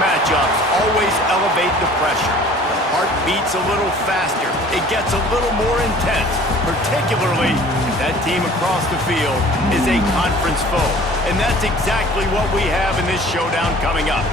Matchups always elevate the pressure. The heart beats a little faster. It gets a little more intense, particularly if that team across the field is a conference foe. And that's exactly what we have in this showdown coming up.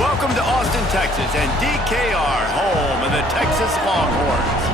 Welcome to Austin, Texas, and DKR, home of the Texas Longhorns.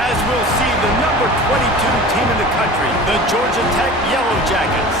As we'll see, the number 22 team in the country, the Georgia Tech Yellow Jackets,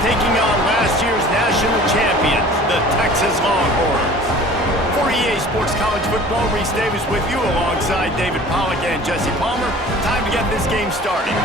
taking on last year's national champions, the Texas Longhorns. For EA Sports College Football, Reese Davis with you alongside David Pollack and Jesse Palmer. Time to get this game started.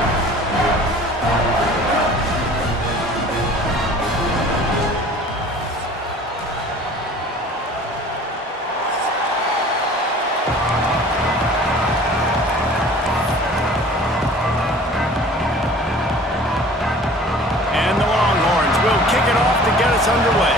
Underway.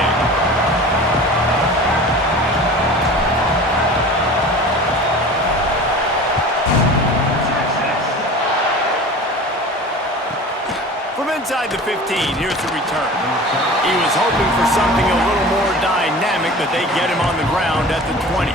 From inside the 15, here's the return. He was hoping for something a little more dynamic, but they get him on the ground at the 20.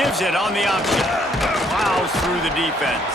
Gives it on the option. Plows through the defense.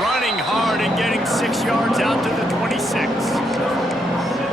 Running hard and getting 6 yards out to the 26.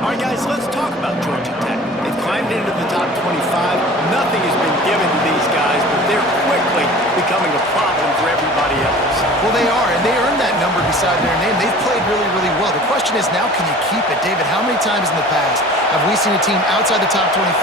All right, guys, let's talk about Georgia Tech. They've climbed into the top 25. Nothing has been given to these guys, but they're quickly becoming a problem for everybody else. Well, they are, and they earned that number beside their name. They've played really, really well. The question is now, can you keep it? David, how many times in the past have we seen a team outside the top 25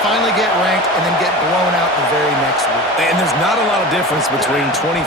finally get ranked and then get blown out the very next week? And there's not a lot of difference between 25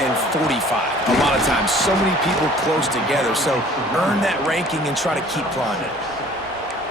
and 45. A lot of times, so many people close together. So earn that ranking and try to keep climbing.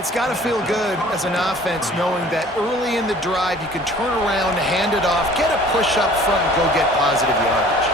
It's got to feel good as an offense knowing that early in the drive you can turn around, hand it off, get a push up front, and go get positive yardage.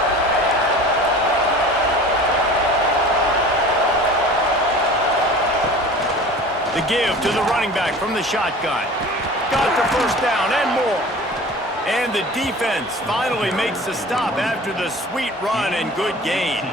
The give to the running back from the shotgun. Got the first down and more. And the defense finally makes the stop after the sweet run and good gain.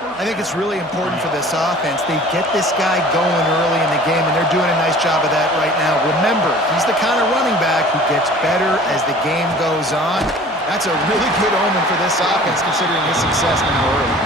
I think it's really important for this offense. They get this guy going early in the game, and they're doing a nice job of that right now. Remember, he's the kind of running back who gets better as the game goes on. That's a really good omen for this offense, considering his success now early.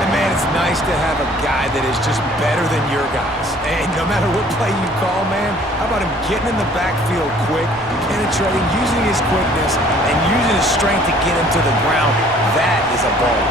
And, man, it's nice to have a guy that is just better than your guys. And no matter what play you call, man, how about him getting in the backfield quick, penetrating, using his quickness, and using his strength to get him to the ground? That is a ball.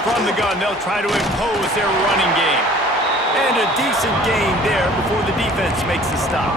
From the gun, they'll try to impose their running game. And a decent gain there before the defense makes the stop.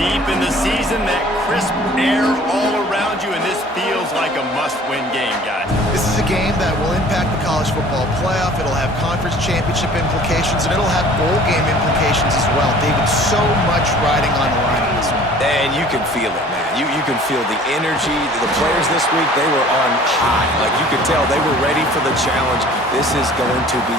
Deep in the season, that crisp air all around you, and this feels like a must-win game, guys. This is a game that will impact the college football playoff. It'll have conference championship implications, and it'll have bowl game implications as well. David, so much riding on the line in this one. And you can feel it, man. You can feel the energy. The players this week, they were on high. Like, you could tell they were ready for the challenge. This is going to be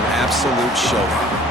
an absolute showdown.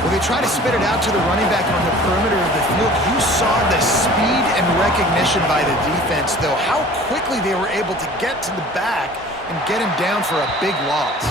Well, they try to spit it out to the running back on the perimeter of the field. You saw the speed and recognition by the defense, though. How quickly they were able to get to the back and get him down for a big loss.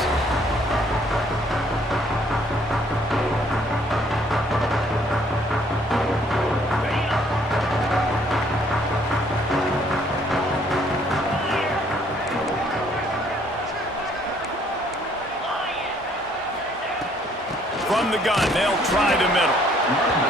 From the gun, they'll try the middle.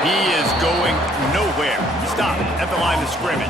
He is going nowhere. Stop at the line of scrimmage.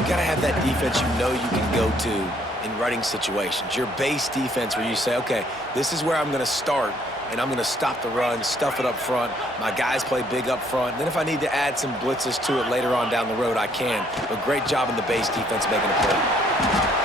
You got to have that defense you know you can go to in running situations. Your base defense where you say, okay, this is where I'm going to start, and I'm going to stop the run, stuff it up front. My guys play big up front. Then if I need to add some blitzes to it later on down the road, I can. But great job in the base defense making a play.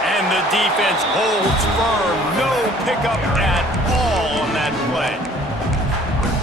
And the defense holds firm. No pickup at all on that play.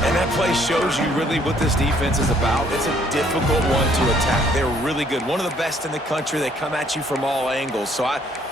And that play shows you really what this defense is about. It's a difficult one to attack. They're really good. One of the best in the country. They come at you from all angles. So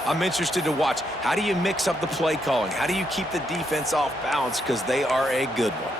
I'm interested to watch. How do you mix up the play calling? How do you keep the defense off balance? Because they are a good one.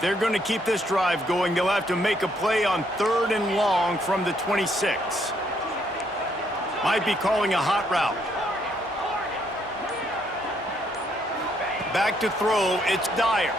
They're going to keep this drive going. They'll have to make a play on 3rd and long from the 26. Might be calling a hot route. Back to throw. It's Dyer.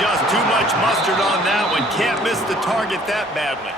Just too much mustard on that one. Can't miss the target that badly.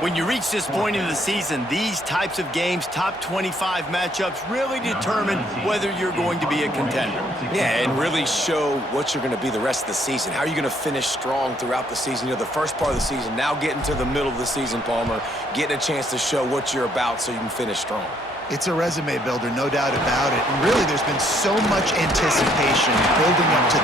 When you reach this point in the season, these types of games, top 25 matchups, really determine whether you're going to be a contender. Yeah, and really show what you're going to be the rest of the season. How are you going to finish strong throughout the season? You know, the first part of the season, now getting to the middle of the season, Palmer, getting a chance to show what you're about so you can finish strong. It's a resume builder, no doubt about it. And really, there's been so much anticipation building up to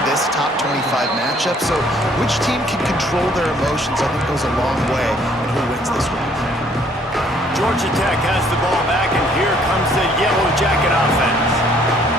this top 25 matchup. So which team can control their emotions, I think, goes a long way in who wins this one. Georgia Tech has the ball back, and here comes the Yellow Jacket offense.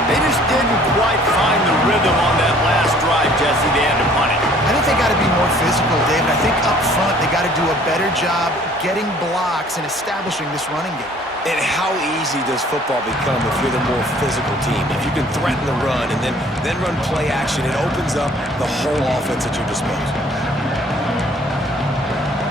They just didn't quite find the rhythm on that last drive, Jesse. They had to punt it. I think they got to be more physical, David. I think up front they got to do a better job getting blocks and establishing this running game. And how easy does football become if you're the more physical team? If you can threaten the run and then run play action, it opens up the whole offense at your disposal.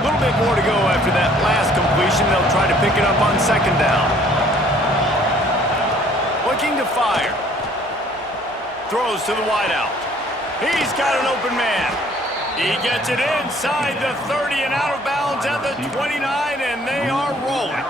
Little little bit more to go after that last completion. They'll try to pick it up on second down. Looking to fire. Throws to the wideout. He's got an open man. He gets it inside the 30 and out of bounds at the 29, and they are rolling.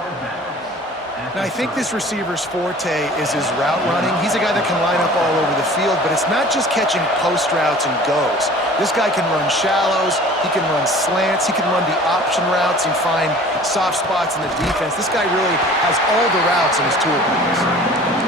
Now, I think this receiver's forte is his route running. He's a guy that can line up all over the field, but it's not just catching post routes and goes. This guy can run shallows, he can run slants, he can run the option routes and find soft spots in the defense. This guy really has all the routes in his toolbox.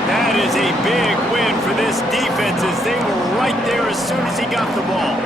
That is a big win for this defense as they were right there as soon as he got the ball.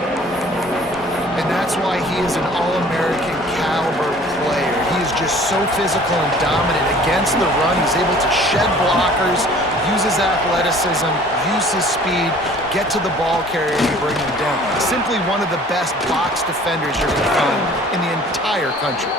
And that's why he is an All-American caliber player. He is just so physical and dominant against the run. He's able to shed blockers, use his athleticism, use his speed, get to the ball carrier and bring him down. Simply one of the best box defenders you're going to find in the entire country.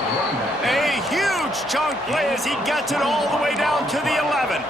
A huge chunk play as he gets it all the way down to the 11.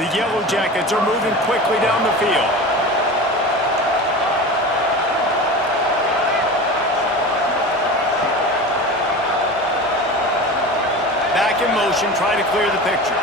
The Yellow Jackets are moving quickly down the field. Back in motion, try to clear the picture.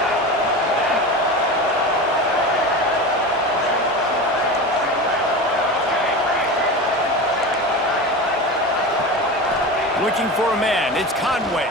Looking for a man, it's Conway.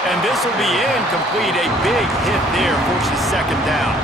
And this will be incomplete. A big hit there, forces second down.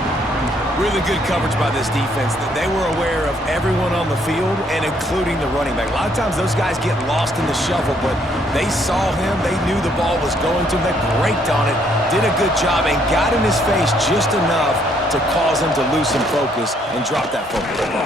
Really good coverage by this defense. They were aware of everyone on the field and including the running back. A lot of times those guys get lost in the shuffle, but they saw him. They knew the ball was going to him. They braked on it, did a good job, and got in his face just enough to cause him to lose some focus and drop that football.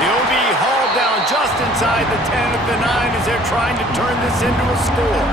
He'll be hauled down just inside the 10 of the 9 as they're trying to turn this into a score.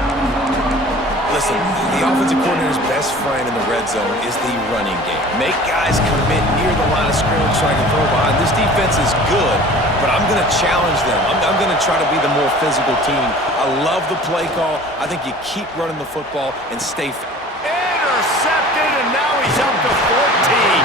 Listen, the offensive coordinator's best friend in the red zone is the running game. Make guys commit near the line of scrimmage so I can throw behind. This defense is good, but I'm going to challenge them. I'm going to try to be the more physical team. I love the play call. I think you keep running the football and stay fit. Intercepted, and now he's up to 14.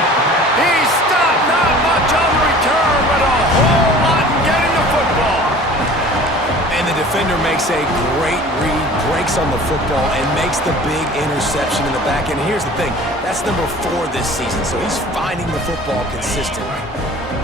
He stopped, not much on the return, but a whole lot in getting the football. And the defender makes a great read, breaks on the football, and makes the big interception in the back end. Here's the thing, that's number 4 this season, so he's finding the football consistently.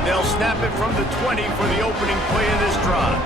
They'll snap it from the 20 for the opening play of this drive.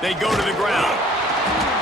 They go to the ground.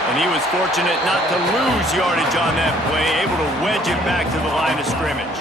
And he was fortunate not to lose yardage on that play, able to wedge it back to the line of scrimmage.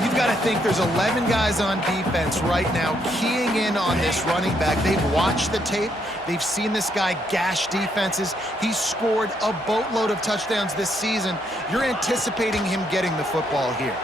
You've got to think there's 11 guys on defense right now keying in on this running back. They've watched the tape. They've seen this guy gash defenses. He's scored a boatload of touchdowns this season. You're anticipating him getting the football here.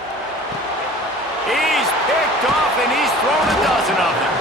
He's picked off, and he's thrown a dozen of them.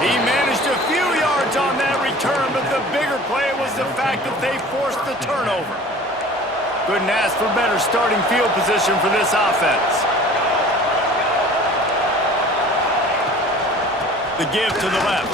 He managed a few yards on that return, but the bigger play was the fact that they forced the turnover. Couldn't ask for better starting field position for this offense. The give to the left.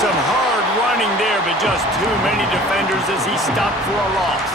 Some hard running there, but just too many defenders as he stopped for a loss.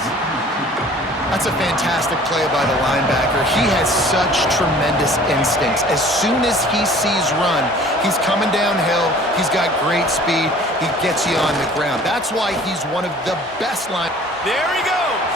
That's a fantastic play by the linebacker. He has such tremendous instincts. As soon as he sees run, he's coming downhill. He's got great speed. He gets you on the ground. That's why he's one of the best line. There he goes.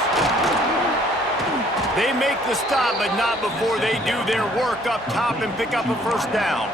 They make the stop, but not before they do their work up top and pick up a first down.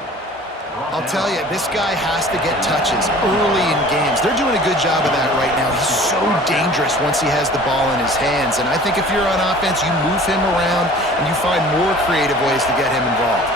I'll tell you, this guy has to get touches early in games. They're doing a good job of that right now. He's so dangerous once he has the ball in his hands. And I think if you're on offense, you move him around and you find more creative ways to get him involved.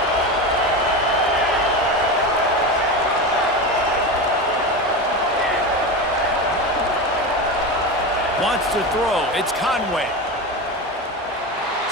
Wants to throw. It's Conway.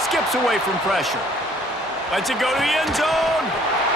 Skips away from pressure. Lets it go to the end zone.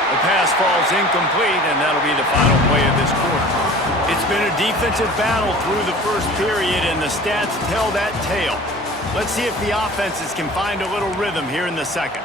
The pass falls incomplete, and that'll be the final play of this quarter. It's been a defensive battle through the first period, and the stats tell that tale. Let's see if the offenses can find a little rhythm here in the second.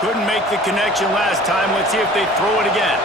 Couldn't make the connection last time. Let's see if they throw it again.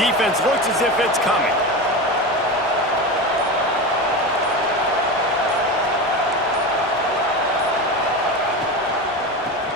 defense looks as if it's coming.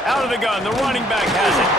Out of the gun, the running back has it.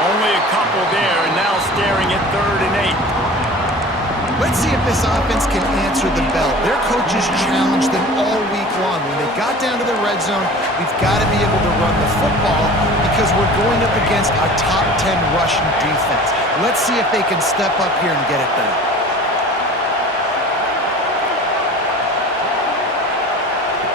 Only a couple there, and now staring at 3rd and 8. Let's see if this offense can answer the bell. Their coaches challenged them all week long. When they got down to the red zone, we've got to be able to run the football because we're going up against a top 10 rushing defense. Let's see if they can step up here and get it done.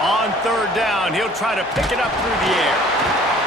On 3rd down, he'll try to pick it up through the air.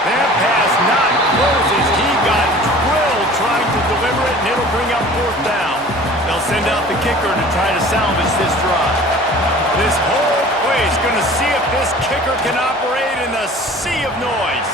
That pass not closes. He got drilled trying to deliver it, and it'll bring up 4th down. They'll send out the kicker to try to salvage this drive. This whole place going to see if this kicker can operate in the sea of noise.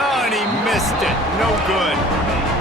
Oh, and he missed it. No good.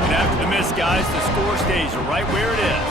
And after the miss, guys, the score stays right where it is.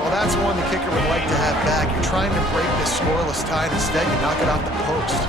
Well, that's one the kicker would like to have back. You're trying to break this scoreless tie. Instead, you knock it off the post.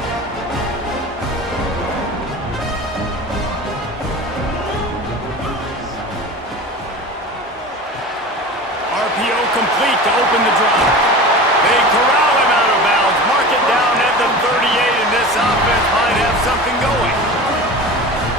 RPO complete to open the drive. They corral him out of bounds. Mark it down at the 38, and this offense might have something going.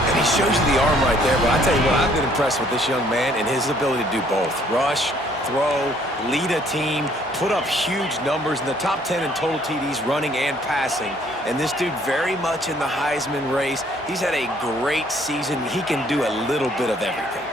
And he shows you the arm right there, but I tell you what, I've been impressed with this young man and his ability to do both. Rush, throw, lead a team, put up huge numbers in the top 10 in total TDs running and passing. And this dude very much in the Heisman race. He's had a great season. He can do a little bit of everything.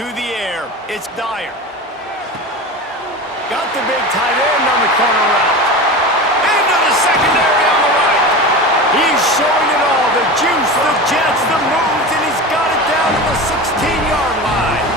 To the air, it's Dyer. Got the big tight end on the corner route. Into the secondary on the right. He's showing it all, the juice, the jets, the moves, and he's got it down to the 16-yard line.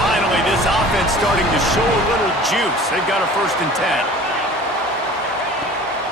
Finally, this offense starting to show a little juice. They've got a 1st and 10.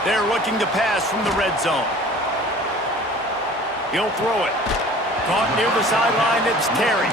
They're looking to pass from the red zone. He'll throw it. Caught near the sideline, it's Terry.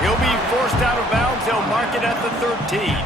He'll be forced out of bounds. They'll mark it at the 13.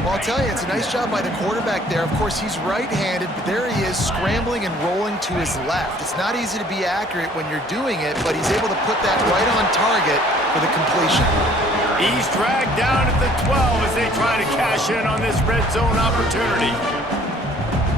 Well, I'll tell you, it's a nice job by the quarterback there. Of course, he's right-handed, but there he is scrambling and rolling to his left. It's not easy to be accurate when you're doing it, but he's able to put that right on target for the completion. He's dragged down at the 12 as they try to cash in on this red zone opportunity.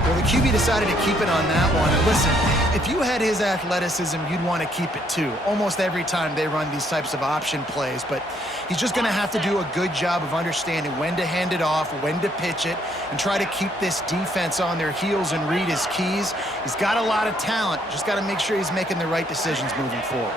Well, the QB decided to keep it on that one. And listen, if you had his athleticism, you'd want to keep it too. Almost every time they run these types of option plays. But he's just going to have to do a good job of understanding when to hand it off, when to pitch it, and try to keep this defense on their heels and read his keys. He's got a lot of talent. Just got to make sure he's making the right decisions moving forward.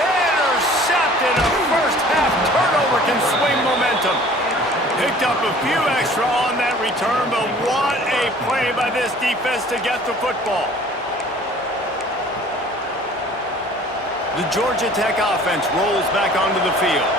Intercepted. A first-half turnover can swing momentum. Picked up a few extra on that return, but what a play by this defense to get the football. The Georgia Tech offense rolls back onto the field.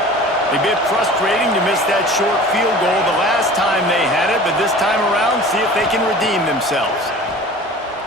A bit frustrating to miss that short field goal the last time they had it, but this time around, see if they can redeem themselves.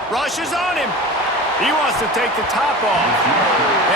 Rush is on him. He wants to take the top off.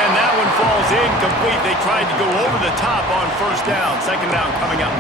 And that one falls incomplete. They tried to go over the top on 1st down. 2nd down coming up.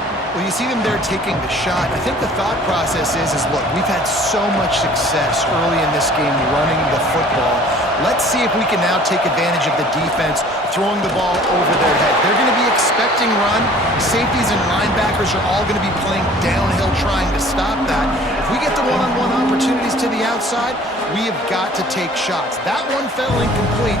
Well, you see them there taking the shot. I think the thought process is look, we've had so much success early in this game running the football. Let's see if we can now take advantage of the defense throwing the ball over their head. They're going to be expecting run. Safeties and linebackers are all going to be playing downhill trying to stop that. If we get the one-on-one opportunities to the outside, we have got to take shots. That one fell incomplete,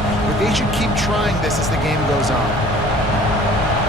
but they should keep trying this as the game goes on.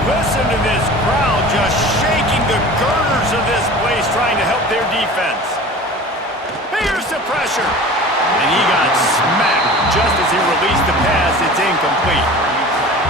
Listen to this crowd just shaking the girders of this place trying to help their defense. Here's the pressure. And he got smacked just as he released the pass. It's incomplete.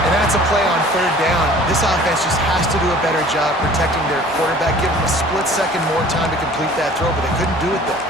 And that's a play on 3rd down. This offense just has to do a better job protecting their quarterback. Give them a split second more time to complete that throw, but they couldn't do it though.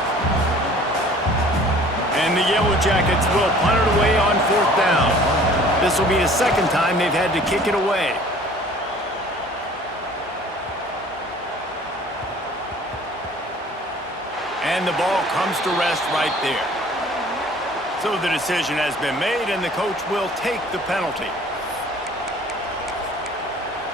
And the Yellow Jackets will punt it away on 4th down. This will be the 2nd time they've had to kick it away. And the ball comes to rest right there. So the decision has been made, and the coach will take the penalty.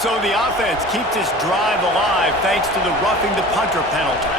So the offense keeps this drive alive thanks to the roughing the punter penalty.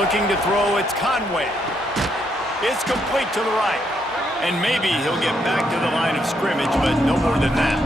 Looking to throw, it's Conway. It's complete to the right. And maybe he'll get back to the line of scrimmage, but no more than that.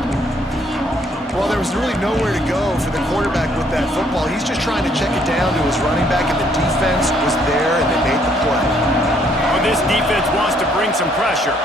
Well, there was really nowhere to go for the quarterback with that football. He's just trying to check it down to his running back, and the defense was there, and they made the play. Well, this defense wants to bring some pressure.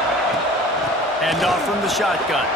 Hand off from the shotgun.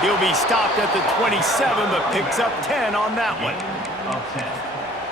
He'll be stopped at the 27, but picks up 10 on that one.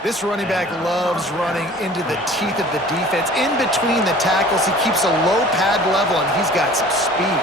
This running back loves running into the teeth of the defense. In between the tackles, he keeps a low pad level, and he's got some speed.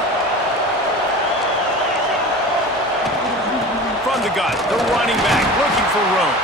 From the gun, the running back looking for room.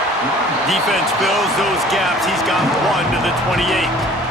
Defense fills those gaps. He's got 1 to the 28.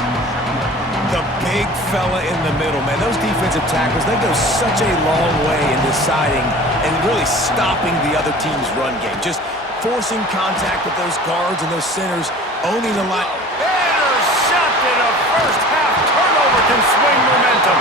The big fella in the middle, man. Those defensive tackles, they go such a long way in deciding and really stopping the other team's run game. Just forcing contact with those guards and those centers, owning the line. Intercepted. A first-half turnover can swing momentum.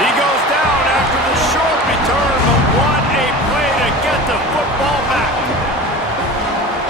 He goes down after the short return, but what a play to get the football back.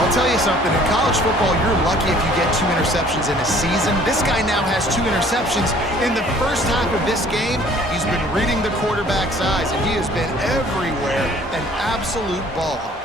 I'll tell you something, in college football, you're lucky if you get 2 interceptions in a season. This guy now has 2 interceptions. In the first half of this game, he's been reading the quarterback's eyes, and he has been everywhere, an absolute ball hawk.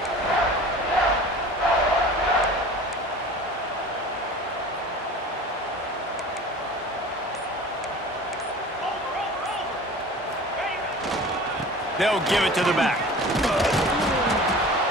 They'll give it to the back.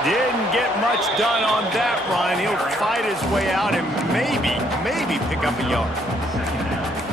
Didn't get much done on that run. He'll fight his way out and maybe pick up a yard.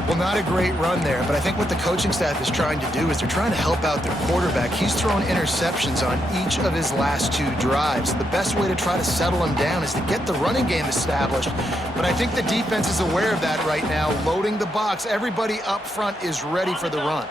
Well, not a great run there, but I think what the coaching staff is trying to do is they're trying to help out their quarterback. He's thrown interceptions on each of his last 2 drives. The best way to try to settle him down is to get the running game established. But I think the defense is aware of that right now, loading the box. Everybody up front is ready for the run.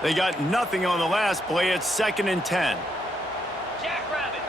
They got nothing on the last play. It's 2nd and 10. Jackrabbit.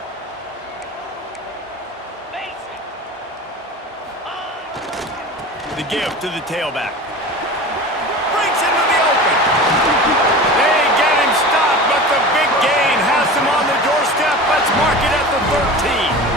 Mason. The give to the tailback. Breaks into the open. They get him stopped, but the big gain has him on the doorstep. Let's mark it at the 13.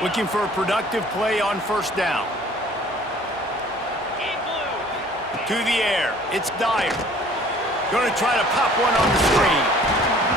Looking for a productive play on 1st down. To the air. It's Dyer. Going to try to pop one on the screen.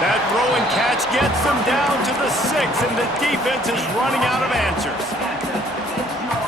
That throw and catch gets them down to the 6, and the defense is running out of answers.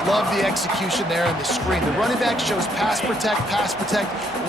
Love the execution there in the screen. The running back shows pass protect.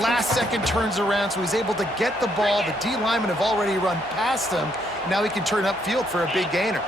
Last second turns around, so he's able to get the ball. The D linemen have already run past him. Now he can turn upfield for a big gainer.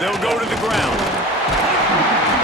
They'll go to the ground.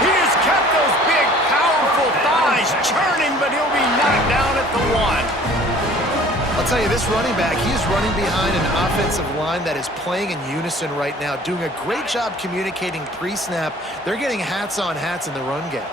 He has kept those big, powerful thighs churning, but he'll be knocked down at the 1. I'll tell you, this running back, he is running behind an offensive line that is playing in unison right now, doing a great job communicating pre-snap. They're getting hats on hats in the run game.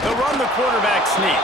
They'll run the quarterback sneak,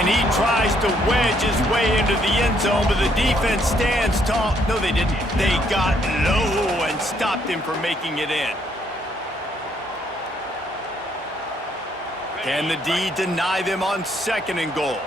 and he tries to wedge his way into the end zone, but the defense stands tall. No, they didn't. They got low and stopped him from making it in. Can the D deny them on 2nd and goal?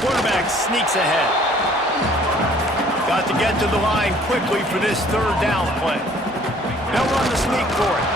Quarterback sneaks ahead. Got to get to the line quickly for this 3rd down play. They'll run the sneak for it.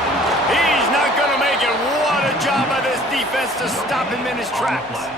He's not going to make it. What a job by this defense to stop him in his tracks.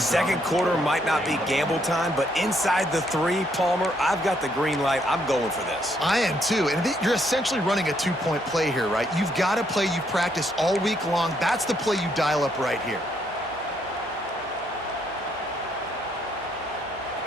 2nd quarter might not be gamble time, but inside the 3, Palmer, I've got the green light. I'm going for this. I am too, and you're essentially running a 2-point play here, right? You've got a play you've practiced all week long. That's the play you dial up right here.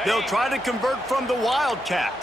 They'll try to convert from the Wildcat.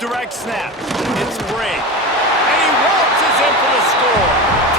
Direct snap. It's Bray. And he waltzes in for the score.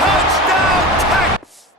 Touchdown, Texas!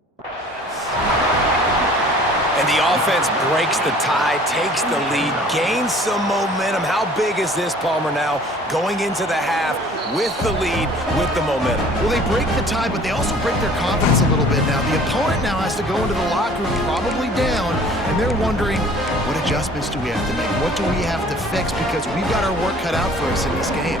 And the defense breaks the tie, takes the lead, gains some momentum. How big is this, Palmer, now going into the half with the lead, with the momentum? Well, they break the tie, but they also break their confidence a little bit now. The opponent now has to go into the locker room probably down, and they're wondering, what adjustments do we have to make? What do we have to fix? Because we've got our work cut out for us in this game.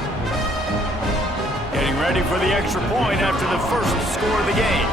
Getting ready for the extra point after the first score of the game.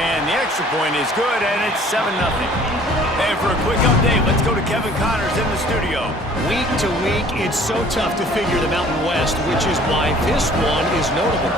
And the extra point is good, and it's 7-0. And for a quick update, let's go to Kevin Connors in the studio. Week to week, it's so tough to figure the Mountain West, which is why this one is notable.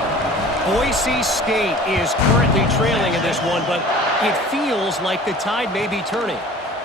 Boise State is currently trailing in this one, but it feels like the tide may be turning.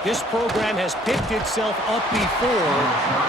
This program has picked itself up before,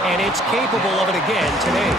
and it's capable of it again today.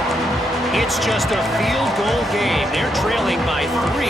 It's just a field goal game. They're trailing by 3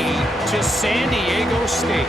to San Diego State.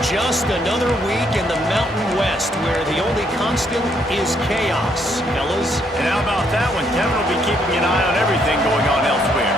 Just another week in the Mountain West where the only constant is chaos, fellas. And how about that one? Kevin will be keeping an eye on everything going on elsewhere.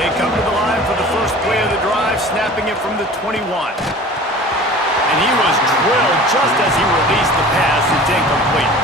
They come to the line for the first play of the drive, snapping it from the 21. And he was drilled just as he released the pass. It's incomplete.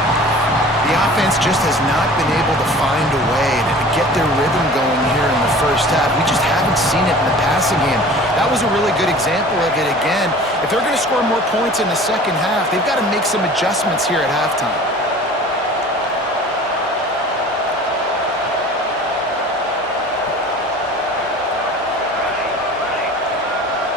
The offense just has not been able to find a way to get their rhythm going here in the first half. We just haven't seen it in the passing game. That was a really good example of it again. If they're going to score more points in the second half, they've got to make some adjustments here at halftime.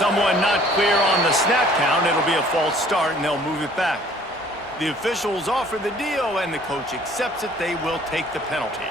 Someone not clear on the snap count. It'll be a false start, and they'll move it back. The officials offer the deal, and the coach accepts it. They will take the penalty.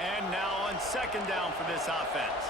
And now on second down for this offense.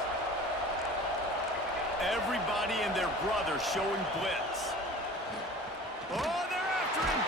Everybody and their brother showing blitz. Oh, they're after him.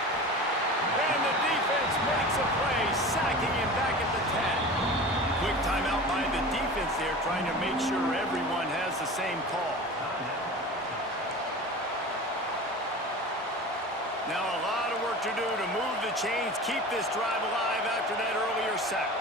And the defense makes a play, sacking him back at the 10. Quick timeout by the defense there, trying to make sure everyone has the same call. Now a lot of work to do to move the chains, keep this drive alive after that earlier sack.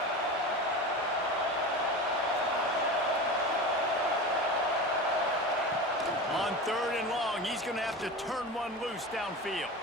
On third and long, he's going to have to turn one loose downfield.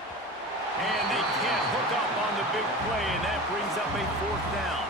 And they can't hook up on the big play, and that brings up a fourth down.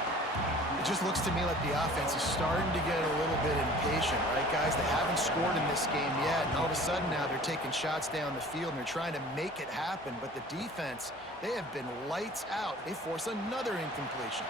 It just looks to me like the offense is starting to get a little bit impatient, right, guys? They haven't scored in this game yet, and all of a sudden now they're taking shots down the field, and they're trying to make it happen. But the defense, they have been lights out. They force another incompletion.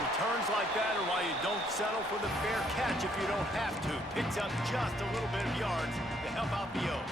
Returns like that are why you don't settle for the fair catch if you don't have to. Picks up just a little bit of yards to help out the O.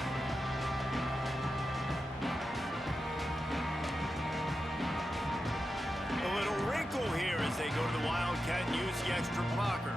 A little wrinkle here as they go to the Wildcat and use the extra blocker.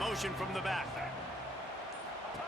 Motion from the back.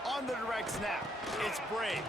On the direct snap, it's Brady.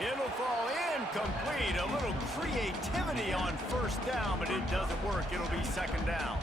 It'll fall incomplete. A little creativity on first down, but it doesn't work. It'll be second down.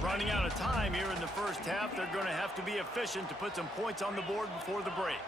Running out of time here in the first half. They're going to have to be efficient to put some points on the board before the break.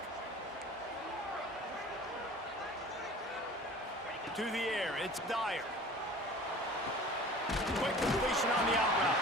To the air, it's Dyer. Quick completion on the out route.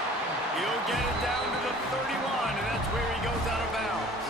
He'll get it down to the 31, and that's where he goes out of bounds.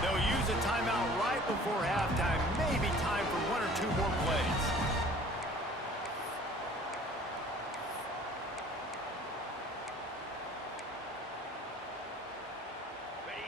They'll use a timeout right before halftime. Maybe time for one or two more plays.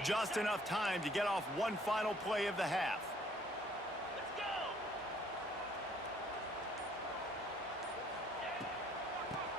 Just enough time to get off one final play of the half.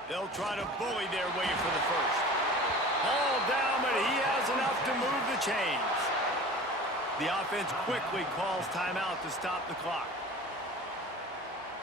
They'll try to bully their way for the first. All down, but he has enough to move the chains. The offense quickly calls timeout to stop the clock.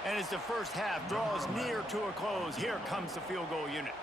And as the first half draws near to a close, here comes the field goal unit.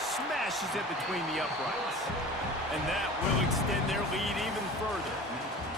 Smashes it between the uprights. And that will extend their lead even further.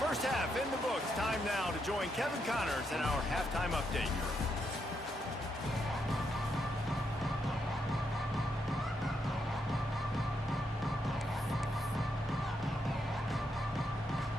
First half in the books. Time now to join Kevin Connors in our halftime update.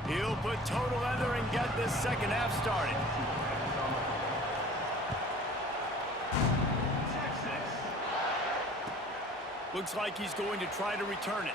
He'll put total leather and get this second half started. Looks like he's going to try to return it.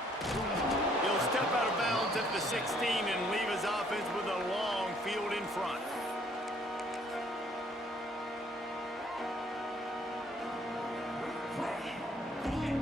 He'll step out of bounds at the 16 and leave his offense with a long field in front.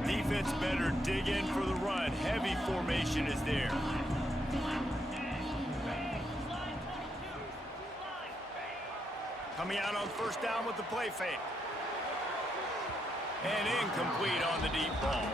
Defense better dig in for the run. Heavy formation is there. Coming out on first down with the play fake. And incomplete on the deep ball.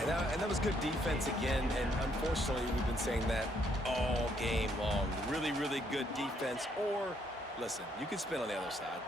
And that was good defense again, and unfortunately, we've been saying that all game long. Really, really good defense, or, listen, you can spin on the other side.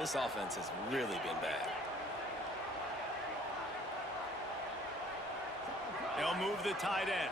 This offense has really been bad. They'll move the tight end.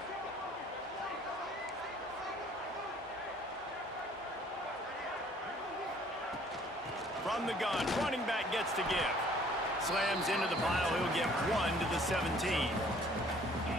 From the gun, running back gets to give. Slams into the pile, he'll get 1 to the 17.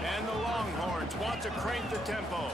And the Longhorns want to crank the tempo.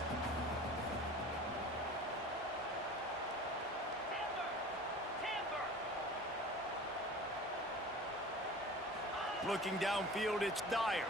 Looking downfield, it's Dyer.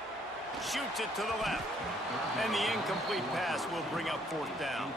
Shoots it to the left. And the incomplete pass will bring up fourth down.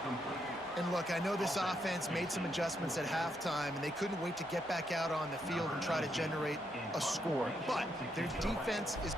And look, I know this offense made some adjustments at halftime, and they couldn't wait to get back out on the field and try to generate a score. But their defense is...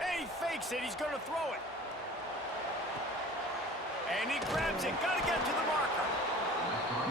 And he fakes it. He's going to throw it. And he grabs it. Got to get to the marker.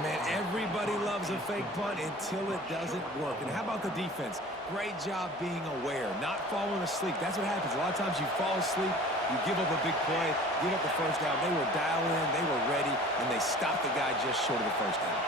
Man, everybody loves a fake punt until it doesn't work. And how about the defense? Great job being aware, not falling asleep. That's what happens. A lot of times you fall asleep, you give up a big play, give up the first down. They were dialed in, they were ready, and they stopped the guy just short of the first down.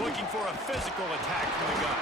Looking for a physical attack from the gun.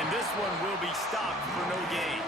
And this one will be stopped for no gain.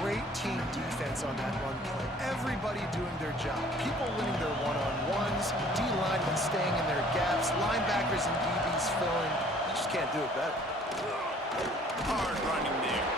Great team defense on that run play. Everybody doing their job. People winning their one-on-ones, D-linemen staying in their gaps, linebackers and DBs filling. You just can't do it better. Hard running there.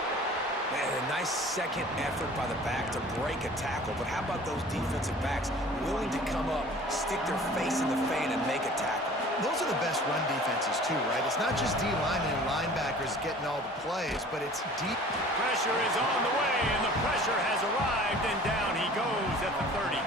Man, a nice second effort by the back to break a tackle. But how about those defensive backs willing to come up, stick their face in the fan, and make a tackle? Those are the best run defenses, too, right? It's not just D-linemen and linebackers getting all the plays, but it's deep. Pressure is on the way, and the pressure has arrived, and down he goes at the 30.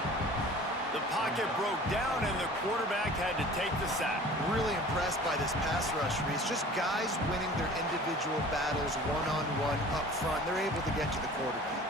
The pocket broke down, and the quarterback had to take the sack. Really impressed by this pass rush, Reese. Just guys winning their individual battles one-on-one up front. They're able to get to the quarterback.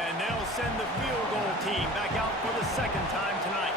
And they'll send the field goal team back out for the second time tonight.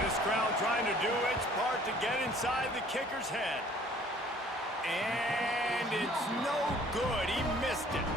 This crowd trying to do its part to get inside the kicker's head. And it's no good. He missed it.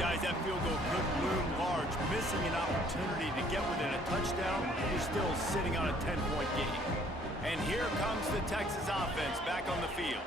Guys, that field goal could loom large. Missing an opportunity to get within a touchdown, you're still sitting on a 10-point game. And here comes the Texas offense back on the field.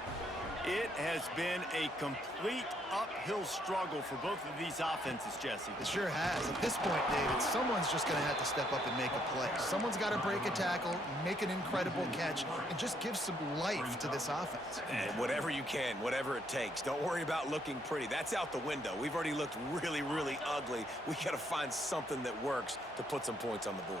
It has been a complete uphill struggle for both of these offenses, Jesse. It sure has. At this point, David, someone's just going to have to step up and make a play. Someone's got to break a tackle, make an incredible catch, and just give some life to this offense. And whatever you can, whatever it takes. Don't worry about looking pretty. That's out the window. We've already looked really, really ugly. We got to find something that works to put some points on the board.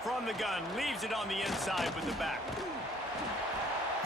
From the gun, leaves it on the inside with the back.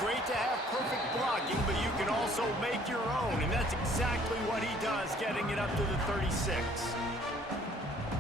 Great to have perfect blocking, but you can also make your own, and that's exactly what he does, getting it up to the 36.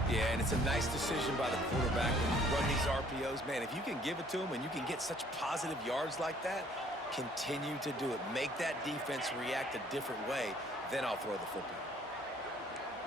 Yeah, and it's a nice decision by the quarterback when you run these RPOs. Man, if you can give it to him and you can get such positive yards like that, continue to do it. Make that defense react a different way, then I'll throw the football.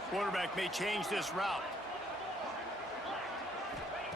Quarterback may change this route.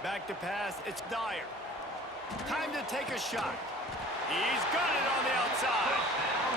Back to pass, it's Dyer. Time to take a shot. He's got it on the outside.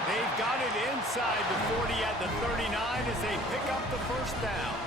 They've got it inside the 40 at the 39 as they pick up the first down.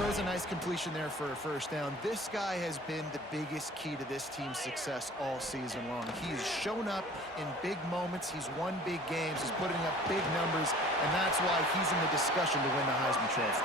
throws a nice completion there for a first down. This guy has been the biggest key to this team's success all season long. He's shown up in big moments. He's won big games. He's putting up big numbers, and that's why he's in the discussion to win the Heisman Trophy.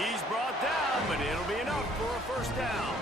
He's brought down, but it'll be enough for a first down.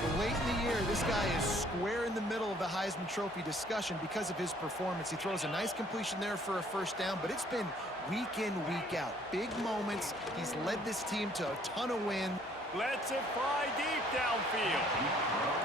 But late in the year, this guy is square in the middle of the Heisman Trophy discussion because of his performance. He throws a nice completion there for a first down, but it's been week in, week out. Big moments. He's led this team to a ton of wins. Lets it fly deep downfield.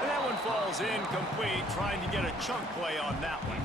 And that one falls incomplete, trying to get a chunk play on that one.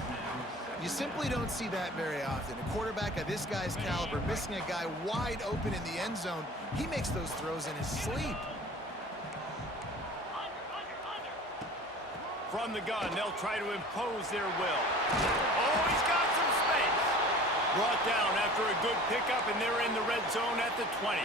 You simply don't see that very often. A quarterback of this guy's caliber missing a guy wide open in the end zone. He makes those throws in his sleep. From the gun, they'll try to impose their will. Oh, he's got some space. Brought down after a good pickup, and they're in the red zone at the 20.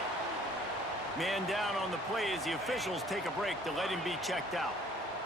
Man down on the play as the officials take a break to let him be checked out.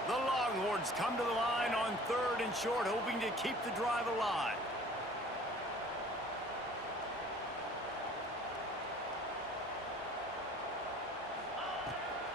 The Longhorns come to the line on 3rd and short, hoping to keep the drive alive.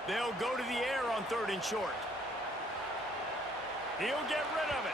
They'll go to the air on 3rd and short. He'll get rid of it.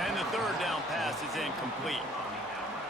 And the 3rd down pass is incomplete.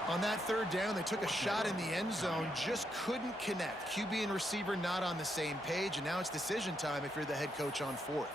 On that 3rd down, they took a shot in the end zone, just couldn't connect. QB and receiver not on the same page, and now it's decision time if you're the head coach on 4th.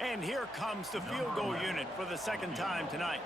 And here comes the field goal unit for the 2nd time tonight.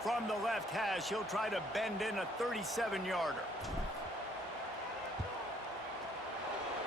From the left hash, he'll try to bend in a 37-yarder.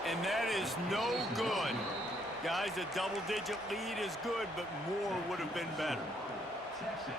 And that is no good. Guys, a double-digit lead is good, but more would have been better.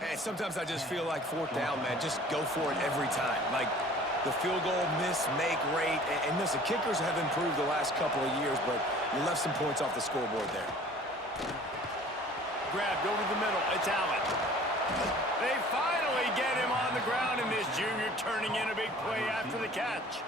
Hey, sometimes I just feel like 4th down, man. Just go for it every time. Like the field goal miss-make rate. And listen, kickers have improved the last couple of years, but you left some points off the scoreboard there. Grabbed over the middle. It's Allen. They finally get him on the ground, and this junior turning in a big play after the catch.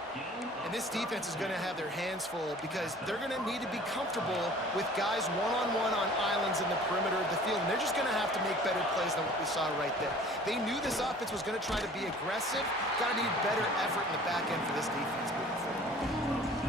And this defense is going to have their hands full because they're going to need to be comfortable with guys one-on-one on islands in the perimeter of the field, and they're just going to have to make better plays than what we saw right there. They knew this offense was going to try to be aggressive. Got to need better effort in the back end for this defense moving forward.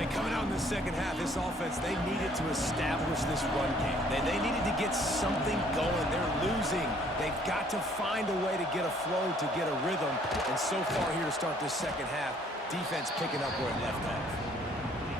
And coming out in the second half, this offense, they needed to establish this run game. They needed to get something going. They're losing. They've got to find a way to get a flow, to get a rhythm. And so far here to start this second half, defense picking up where it left off.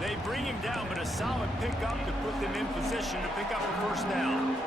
They bring him down, but a solid pickup to put them in position to pick up a first down.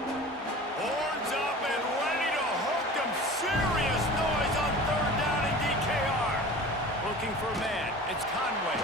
Horns up and ready to hook them. Serious noise on 3rd down in DKR. Looking for a man. It's Conway.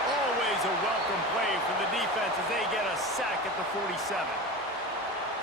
Always a welcome play for the defense as they get a sack at the 47.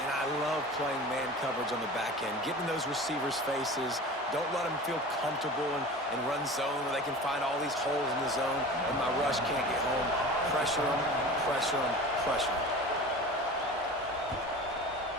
And I love playing man coverage on the back end, getting those receivers' faces. Don't let them feel comfortable and run zone where they can find all these holes in the zone and my rush can't get home. Pressure them, pressure them, pressure them.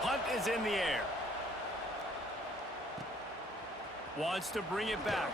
Hunt is in the air. Wants to bring it back.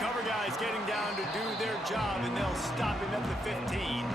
Cover guys getting down to do their job, and they'll stop him at the 15.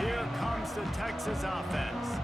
Here comes the Texas offense.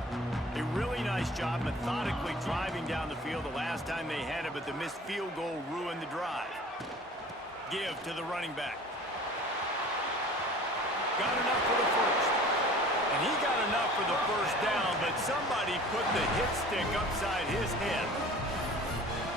A really nice job methodically driving down the field the last time they had it, but the missed field goal ruined the drive. Give to the running back. Got enough for the first. And he got enough for the first down, but somebody put the hit stick upside his head.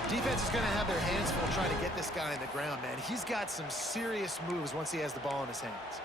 Defense is going to have their hands full trying to get this guy in the ground, man. He's got some serious moves once he has the ball in his hands.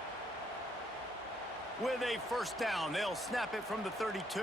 With a first down, they'll snap it from the 32.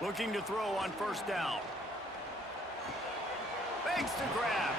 Looking to throw on first down. Thanks to grab.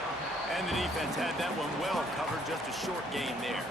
And the defense had that one well covered, just a short gain there.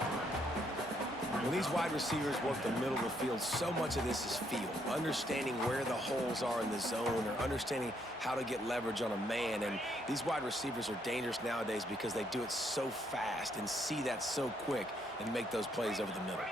When these wide receivers work the middle of the field, so much of this is feel. Understanding where the holes are in the zone or understanding how to get leverage on a man. And these wide receivers are dangerous nowadays because they do it so fast and see that so quick and make those plays over the middle.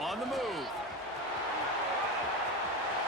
On the move.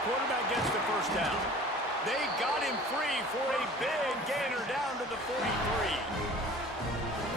Quarterback gets the first down. They got him free for a big gainer down to the 43.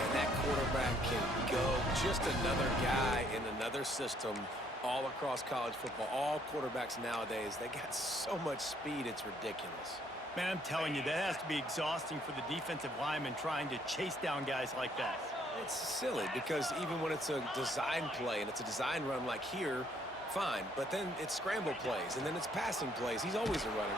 And that quarterback can go. Just another guy in another system all across college football. All quarterbacks nowadays, they got so much speed, it's ridiculous. Man, I'm telling you, that has to be exhausting for the defensive lineman trying to chase down guys like that. It's silly because even when it's a design play and it's a design run like here, fine. But then it's scramble plays and then it's passing plays. He's always a runner.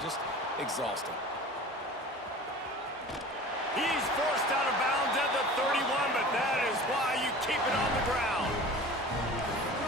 Just exhausting. He's forced out of bounds at the 31, but that is why you keep it on the ground.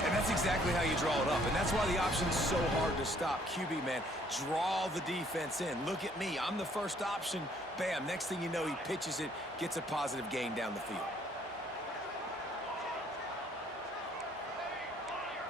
And that's exactly how you draw it up. And that's why the option's so hard to stop. QB, man, draw the defense in. Look at me. I'm the first option. Bam. Next thing you know, he pitches it, gets a positive gain down the field.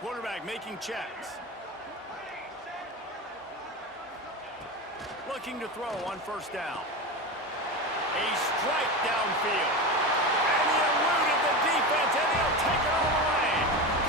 Quarterback making checks. Looking to throw on first down. A strike downfield. And he eluded the defense, and he'll take it all the way.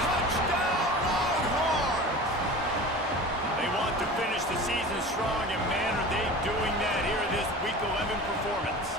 Touchdown, Longhorns! They want to finish the season strong, and man, are they doing that here in this Week 11 performance.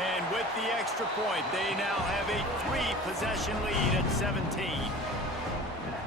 And with the extra point, they now have a 3-possession lead at 17.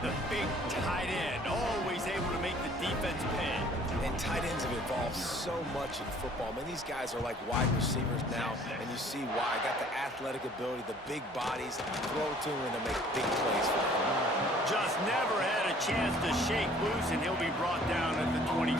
The big tight end, always able to make the defense pay. And tight ends have evolved so much in football. Man, these guys are like wide receivers now, and you see why. Got the athletic ability, the big bodies, throw to him, and to make big plays for them. Just never had a chance to shake loose, and he'll be brought down at the 24.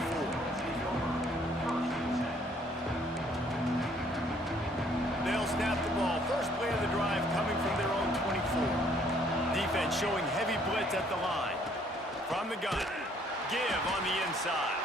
They'll snap the ball. First play of the drive coming from their own 24. Defense showing heavy blitz at the line. From the gun, give on the inside.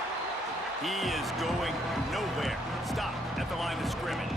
He is going nowhere. Stop at the line of scrimmage.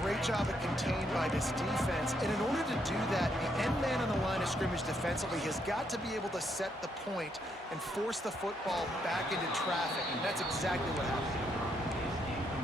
Great job of contained by this defense. And in order to do that, the end man on the line of scrimmage defensively has got to be able to set the point and force the football back into traffic. And that's exactly what happened.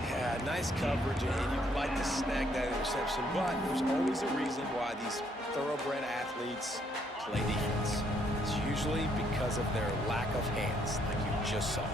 Yeah, nice coverage, and you'd like to snag that interception, but there's always a reason why these thoroughbred athletes play defense. It's usually because of their lack of hands, like you just saw.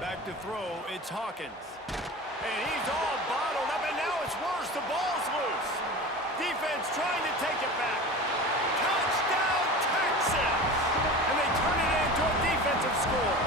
Back to throw, it's Hawkins. And he's all bottled up, and now it's worse. The ball's loose. Defense trying to take it back. Touchdown, Texas! And they turn it into a defensive score.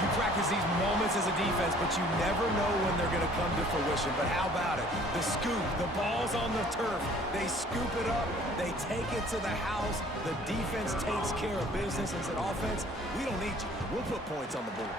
You practice these moments as a defense, but you never know when they're going to come to fruition. But how about it? The scoop, the ball's on the turf. They scoop it up. They take it to the house. The defense takes care of business and said, offense, we don't need you. We'll put points on the board.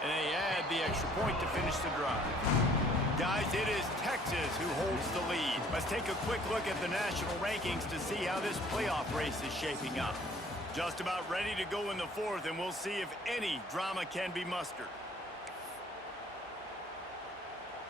And they add the extra point to finish the drive. Guys, it is Texas who holds the lead. Let's take a quick look at the national rankings to see how this playoff race is shaping up. Just about ready to go in the fourth, and we'll see if any drama can be mustered.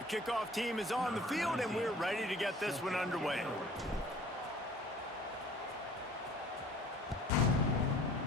The kickoff team is on the field, and we're ready to get this one underway.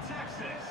Texas.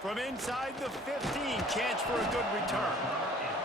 From inside the 15, chance for a good return.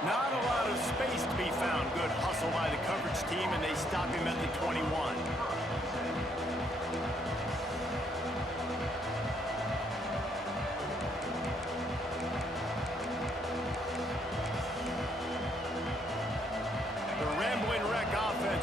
Not a lot of space to be found. Good hustle by the coverage team, and they stop him at the 21.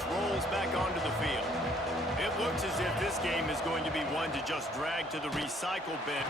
Rolls back onto the field. It looks as if this game is going to be one to just drag to the recycle bin.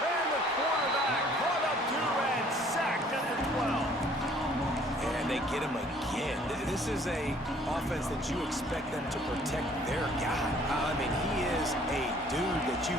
And the quarterback caught up to and sacked at the 12. And they get him again. This is a offense that you expect them to protect their guy. I mean, he is a dude that you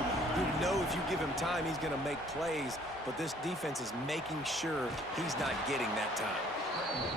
know if you give him time, he's going to make plays. But this defense is making sure he's not getting that time.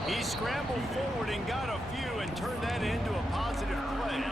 He scrambled forward and got a few and turned that into a positive play.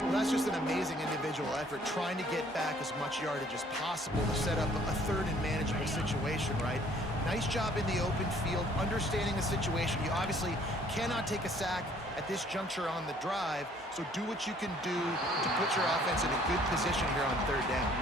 Well, that's just an amazing individual effort, trying to get back as much yardage as possible to set up a third and manageable situation, right? Nice job in the open field, understanding the situation. You obviously cannot take a sack at this juncture on the drive, so do what you can do to put your offense in a good position here on third down.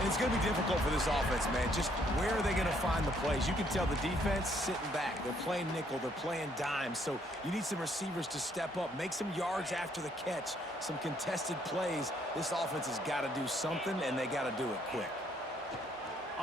And it's going to be difficult for this offense, man. Just where are they going to find the plays? You can tell the defense sitting back. They're playing nickel. They're playing dime. So you need some receivers to step up, make some yards after the catch, some contested plays. This offense has got to do something, and they got to do it quick.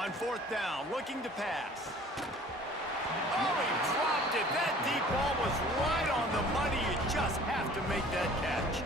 On fourth down, looking to pass. Oh, he dropped it. That deep ball was right on the money. You just have to make that catch.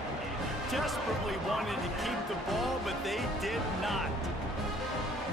Desperately wanted to keep the ball, but they did not.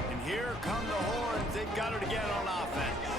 And here come the horns. They've got it again on offense.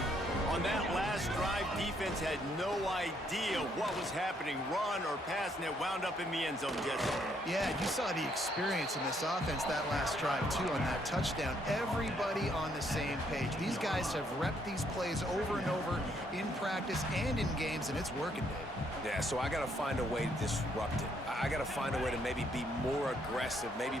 On that last drive, defense had no idea what was happening, run or pass, and it wound up in the end zone, Jesse. Yeah, you saw the experience in this offense that last drive, too, on that touchdown. Everybody on the same page. These guys have repped these plays over and over in practice and in games, and it's working, Dave. Yeah, so I got to find a way to disrupt it. I got to find a way to maybe be more aggressive, maybe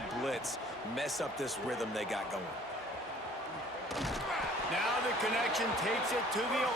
blitz, mess up this rhythm they got going. Now the connection takes it to the 11.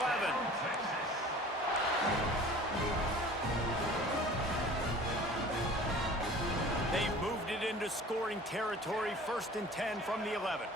They've moved it into scoring territory, 1st and 10 from the 11.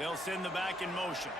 They'll send the back in motion.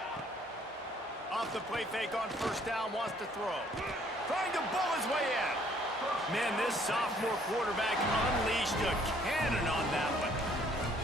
Off the play fake on 1st down, wants to throw. Trying to bull his way in. Man, this sophomore quarterback unleashed a cannon on that one.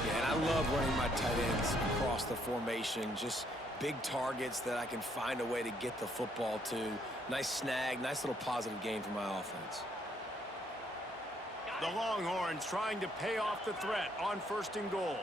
Yeah, and I love running my tight ends across the formation. Just big targets that I can find a way to get the football to. Nice snag, nice little positive gain for my offense. The Longhorns trying to pay off the threat on 1st and goal.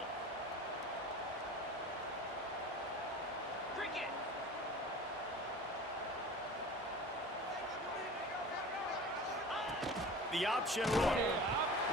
The option look.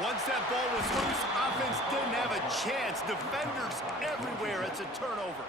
Once that ball was loose, offense didn't have a chance. Defenders everywhere. It's a turnover.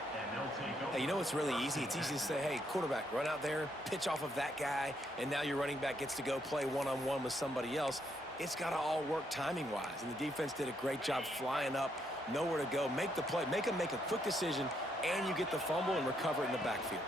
Hey, you know what's really easy? It's easy to say, hey, quarterback, run out there, pitch off of that guy, and now your running back gets to go play one-on-one with somebody else. It's got to all work timing-wise, and the defense did a great job flying up, nowhere to go, make the play, make a quick decision, and you get the fumble and recover it in the backfield.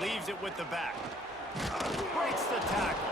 Leaves it with the back. Breaks the tackle.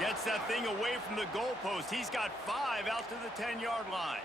Gets that thing away from the goalpost. He's got 5 out to the 10-yard line.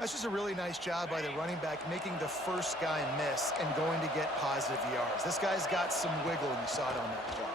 That's just a really nice job by the running back, making the first guy miss and going to get positive yards. This guy's got some wiggle, and you saw it on that play.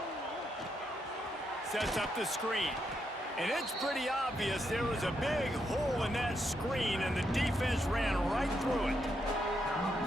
Sets up the screen. And it's pretty obvious there was a big hole in that screen, and the defense ran right through it.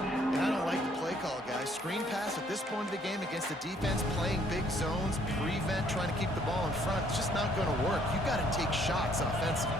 And I don't like the play call, guys. Screen pass at this point of the game against the defense, playing big zones, prevent, trying to keep the ball in front. It's just not going to work. You've got to take shots offensively.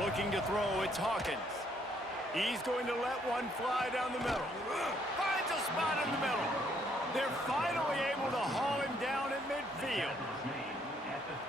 Looking to throw, it's Hawkins. He's going to let one fly down the middle. Finds a spot in the middle. They're finally able to haul him down at midfield.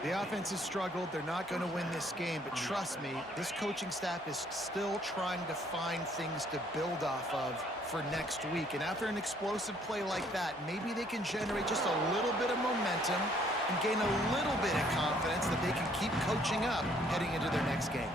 The offense has struggled. They're not going to win this game, but trust me, this coaching staff is still trying to find things to build off of for next week. And after an explosive play like that, maybe they can generate just a little bit of momentum and gain a little bit of confidence that they can keep coaching up heading into their next game.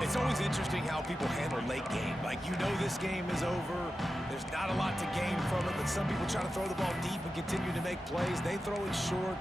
It's always interesting how people handle late game. Like, you know this game is over. There's not a lot to gain from it, but some people try to throw the ball deep and continue to make plays. They throw it short.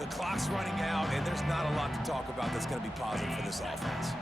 The clock's running out, and there's not a lot to talk about that's going to be positive for this offense.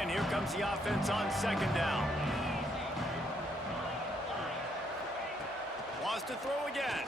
And here comes the offense on 2nd down. Wants to throw again.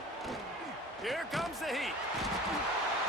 Here comes the heat.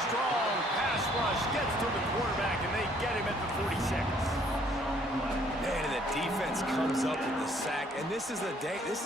Strong pass rush gets to the quarterback, and they get him at the 46. Man, and the defense comes up with the sack. And this is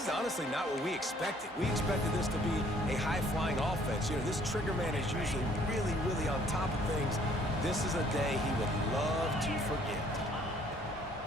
honestly not what we expected. We expected this to be a high-flying offense. You know, this trigger man is usually really, really on top of things. This is a day he would love to forget.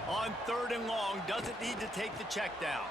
On 3rd and long, doesn't need to take the check down.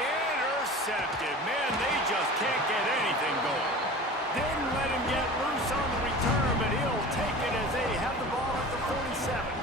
Intercepted. Man, they just can't get anything going. Didn't let him get loose on the return, but he'll take it as they have the ball at the 47.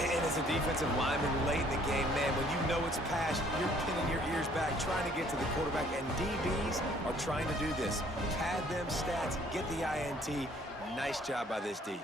And as a defensive lineman late in the game, man, when you know it's past, you're pinning your ears back, trying to get to the quarterback, and DBs are trying to do this. Pad them stats, get the INT. Nice job by this D.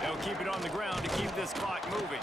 They'll keep it on the ground to keep this clock moving.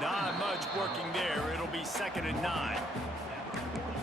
Not much working there. It'll be 2nd and 9.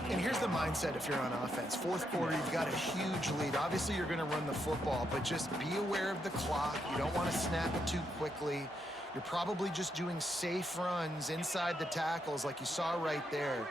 And here's the mindset if you're on offense. 4th quarter, you've got a huge lead. Obviously, you're going to run the football, but just be aware of the clock. You don't want to snap it too quickly. You're probably just doing safe runs inside the tackles like you saw right there.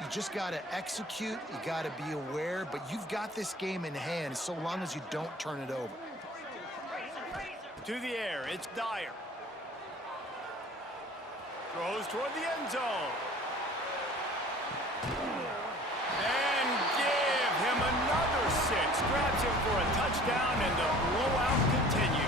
You just got to execute. You got to be aware, but you've got this game in hand so long as you don't turn it over. To the air, it's Dyer. Throws toward the end zone. And give him another 6. Grabs him for a touchdown, and the blowout continues.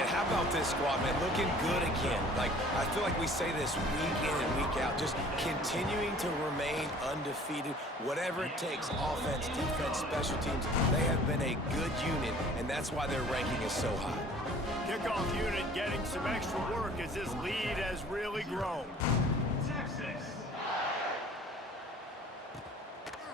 And how about this squad, man? Looking good again. Like, I feel like we say this week in and week out, just continuing to remain undefeated. Whatever it takes, offense, defense, special teams, they have been a good unit, and that's why their ranking is so high. Kickoff unit getting some extra work as this lead has really grown. Texas.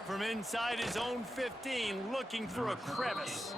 From inside his own 15, looking for a crevice.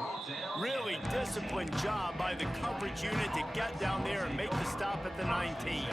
Really disciplined job by the coverage unit to get down there and make the stop at the 19.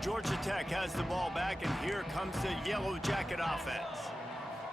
Georgia Tech has the ball back, and here comes the Yellow Jacket offense.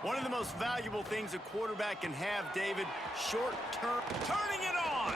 One of the most valuable things a quarterback can have, David, short-term, turning it on!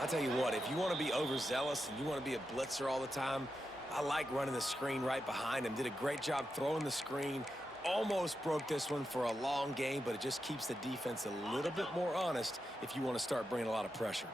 I'll tell you what, if you want to be overzealous and you want to be a blitzer all the time, I like running the screen right behind him. Did a great job throwing the screen. Almost broke this one for a long game, but it just keeps the defense a little bit more honest if you want to start bringing a lot of pressure.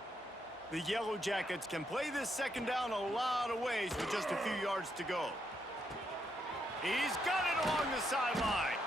The Yellow Jackets can play this second down a lot of ways with just a few yards to go. He's got it along the sideline.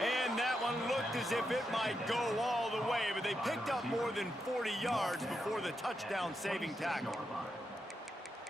And that one looked as if it might go all the way, but they picked up more than 40 yards before the touchdown-saving tackle.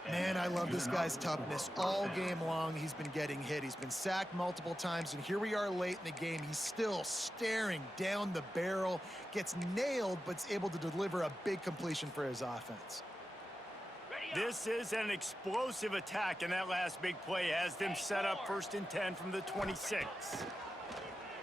Man, I love this guy's toughness. All game long, he's been getting hit. He's been sacked multiple times, and here we are late in the game. He's still staring down the barrel, gets nailed, but's able to deliver a big completion for his offense. This is an explosive attack, and that last big play has them set up 1st and 10 from the 26.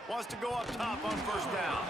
Wants to go up top on first down.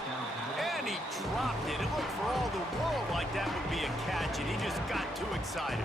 And he dropped it. It looked for all the world like that would be a catch, and he just got too excited.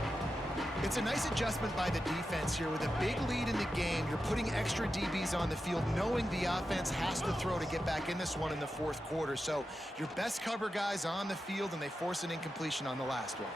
It's a nice adjustment by the defense here. With a big lead in the game, you're putting extra DBs on the field, knowing the offense has to throw to get back in this one in the 4th quarter. So your best cover guys on the field, and they force an incompletion on the last one.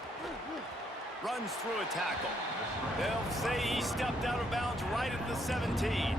Runs through a tackle. They'll say he stepped out of bounds right at the 17.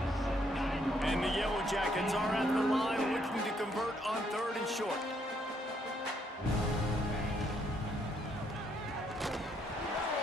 And the Yellow Jackets are at the line looking to convert on 3rd and short.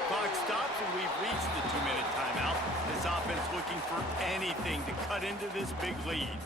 Clock stops, and we've reached the 2-minute timeout. This offense looking for anything to cut into this big lead.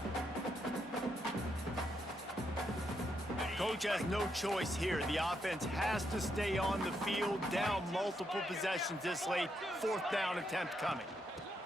Coach has no choice here. The offense has to stay on the field, down multiple possessions this late. 4th down attempt coming.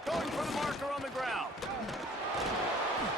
Going for the marker on the ground.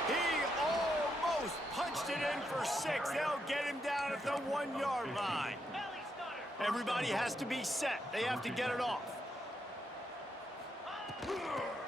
He almost punched it in for 6. They'll get him down at the 1-yard line. Everybody has to be set. They have to get it off.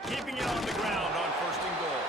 Keeping it on the ground on 1st and goal.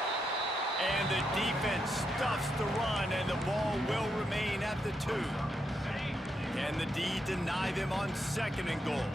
And the defense stuffs the run, and the ball will remain at the 2. Can the D deny them on 2nd and goal?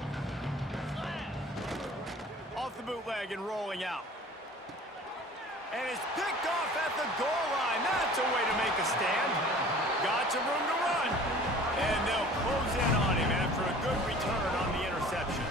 Off the bootleg and rolling out. And it's picked off at the goal line. That's a way to make a stand. Got some room to run. And they'll close in on him after a good return on the interception.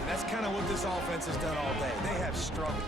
And that's kind of what this offense has done all day. They have struggled.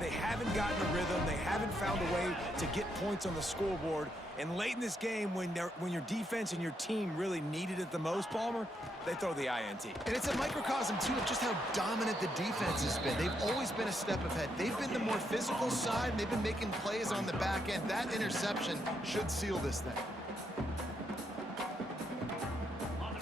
They haven't gotten a rhythm. They haven't found a way to get points on the scoreboard. And late in this game, when your defense and your team really needed it the most, Palmer, they throw the INT. And it's a microcosm, too, of just how dominant the defense has been. They've always been a step ahead. They've been the more physical side, and they've been making plays on the back end. That interception should seal this thing.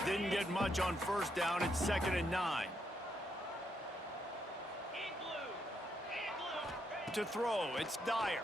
Didn't get much on 1st down. It's 2nd and 9. To throw, it's Dyer.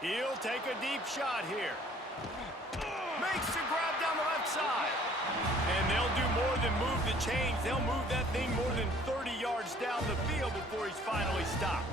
He'll take a deep shot here. Makes the grab down the left side. And they'll do more than move the chains. They'll move that thing more than 30 yards down the field before he's finally stopped.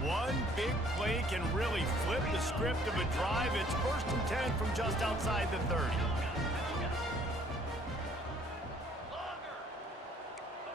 One big play can really flip the script of a drive. It's 1st and 10 from just outside the 30.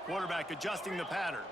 Quarterback adjusting the pattern.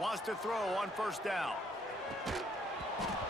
Wants to throw on 1st down.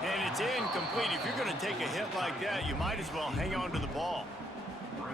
And it's incomplete. If you're going to take a hit like that, you might as well hang on to the ball.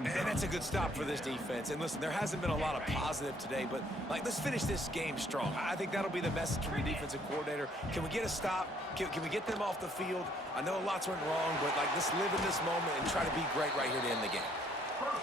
And And that's a good stop for this defense. And listen, there hasn't been a lot of positive today, but let's finish this game strong. I think that'll be the message from the defensive coordinator. Can we get a stop? Can we get them off the field? I know lots went wrong, but let's live in this moment and try to be great right here to end the game.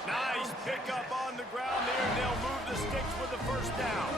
Nice pickup on the ground there, and they'll move the sticks for the first down.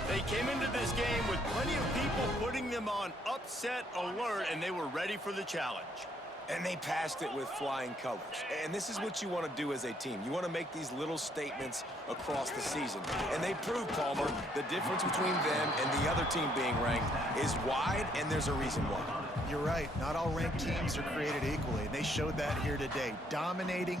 They came into this game with plenty of people putting them on upset alert, and they were ready for the challenge. And they passed it with flying colors. And this is what you want to do as a team. You want to make these little statements across the season. And they proved, Palmer, the difference between them and the other team being ranked is wide, and there's a reason why. You're right. Not all ranked teams are created equally, and they showed that here today, dominating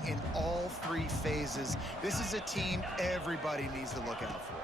in all three phases. This is a team everybody needs to look out for.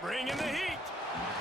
Bringing the heat.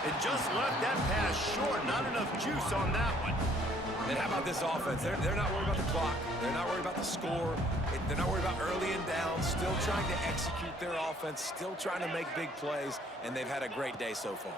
It just left that pass short. Not enough juice on that one. And how about this offense? They're not worried about the clock. They're not worried about the score. They're not worried about early and down. Still trying to execute their offense. Still trying to make big plays. And they've had a great day so far.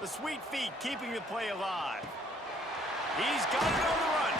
The sweet feet keeping the play alive. He's got it on the run.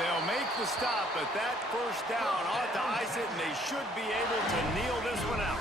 They'll make the stop, but that first down ought to ice it, and they should be able to kneel this one out.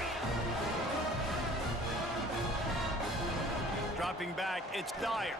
Dropping back, it's Dyer.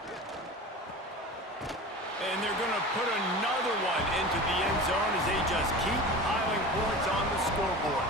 And they're going to put another one into the end zone as they just keep piling points on the scoreboard.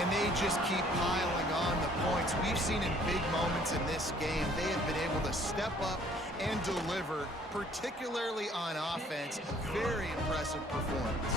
And they just keep piling on the points. We've seen in big moments in this game, they have been able to step up and deliver, particularly on offense. Very impressive performance.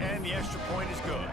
And the extra point is good.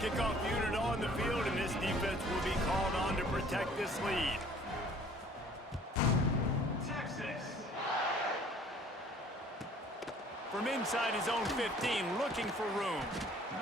Kickoff unit on the field, and this defense will be called on to protect this lead. Texas. From inside his own 15, looking for room.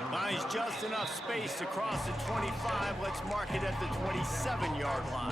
Finds just enough space to cross the 25. Let's mark it at the 27-yard line.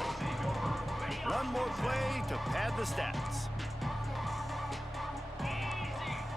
One more play to pad the stats.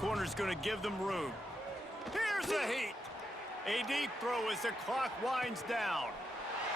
Corner's going to give them room. Here's the heat. A deep throw as the clock winds down.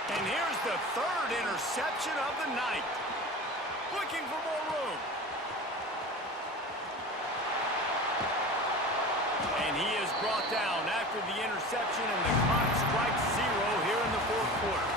And here's the third interception of the night. Looking for more room. And he is brought down after the interception, and the clock strikes 0 here in the fourth quarter.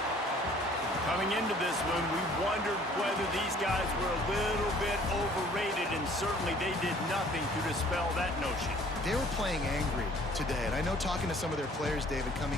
Coming into this one, we wondered whether these guys were a little bit overrated, and certainly they did nothing to dispel that notion. They were playing angry today, and I know talking to some of their players, David, coming